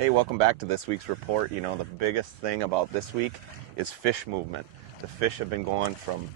Hey, welcome back to this week's report. You know, the biggest thing about this week is fish movement. The fish have been going from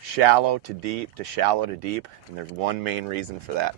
shallow to deep to shallow to deep, and there's one main reason for that.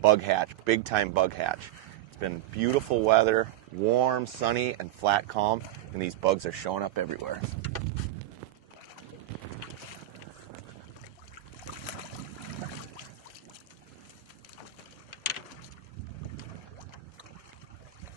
Bug hatch, big time bug hatch. It's been beautiful weather, warm, sunny, and flat calm, and these bugs are showing up everywhere.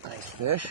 Nice fish.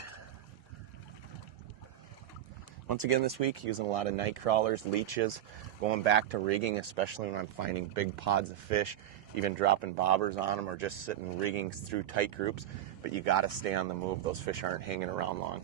Once again this week, using a lot of night crawlers, leeches, going back to rigging, especially when I'm finding big pods of fish, even dropping bobbers on them or just sitting rigging through tight groups. But you got to stay on the move. Those fish aren't hanging around long.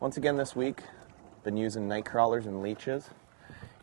Once again this week, been using night crawlers and leeches.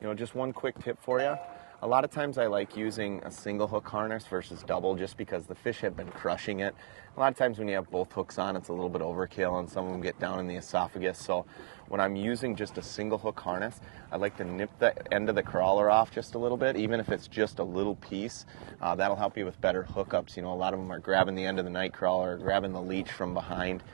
You know, just one quick tip for you. A lot of times I like using a single hook harness versus double just because the fish have been crushing it. A lot of times when you have both hooks on, it's a little bit overkill and some of them get down in the esophagus. So when I'm using just a single hook harness, I like to nip the end of the crawler off just a little bit, even if it's just a little piece. That'll help you with better hookups. You know, a lot of them are grabbing the end of the night crawler or grabbing the leech from behind.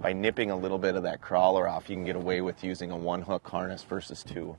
By nipping a little bit of that crawler off, you can get away with using a one hook harness versus two.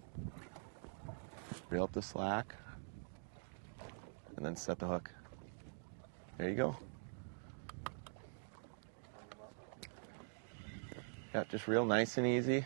Reel up the slack and then set the hook. There you go. Yeah, just real nice and easy.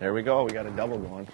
There we go, we got a double going.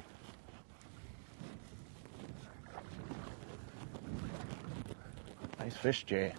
Nice fish, Jay.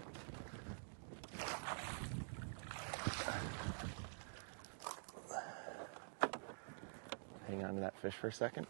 Hang on to that fish for a second.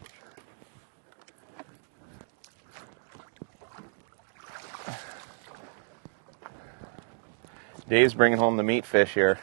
Dave's bringing home the meat fish here.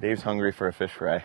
Dave's hungry for a fish fry.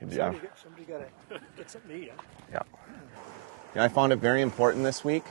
Good job. Somebody got to get something to eat. Yeah. You know, I found it very important this week.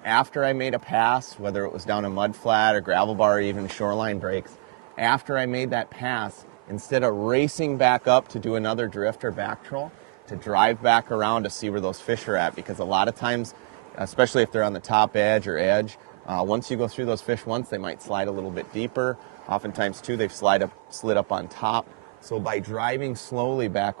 After I made a pass, whether it was down a mud flat or gravel bar or even shoreline breaks, after I made that pass, instead of racing back up to do another drift or back troll, to drive back around to see where those fish are at, because a lot of times, especially if they're on the top edge or edge, once you go through those fish once, they might slide a little bit deeper. Oftentimes too, they've slid up on top. So by driving slowly back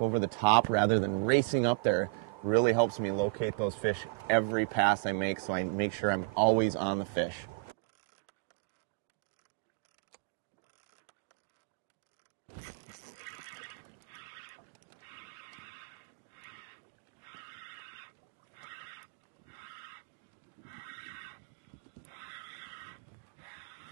over the top rather than racing up there, really helps me locate those fish every pass I make, so I make sure I'm always on the fish.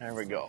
There we go.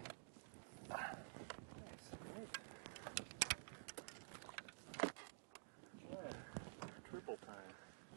Triple time.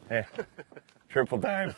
Hey, triple time.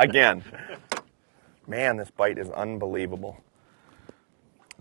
Again. Man, this bite is unbelievable.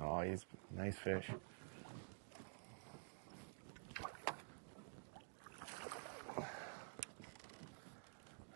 Oh, he's a nice fish.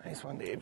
Nice one, Dave.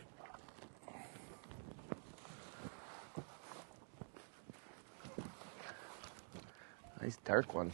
Nice dark one.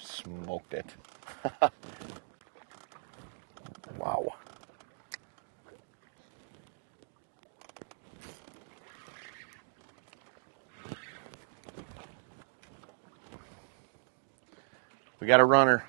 Smoked it. Wow. We got a runner.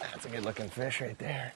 That's a good looking fish right there.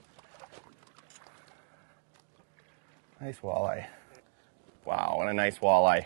Nice walleye. Wow, what a nice walleye.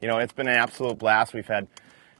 You know, it's been an absolute blast. We've had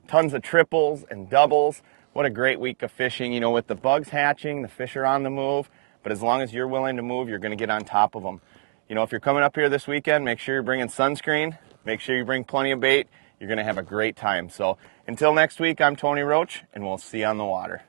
tons of triples and doubles. What a great week of fishing. You know, with the bugs hatching, the fish are on the move, but as long as you're willing to move, you're going to get on top of them. You know, if you're coming up here this weekend, make sure you're bringing sunscreen, make sure you bring plenty of bait, You're going to have a great time. So until next week, I'm Tony Roach, and we'll see you on the water.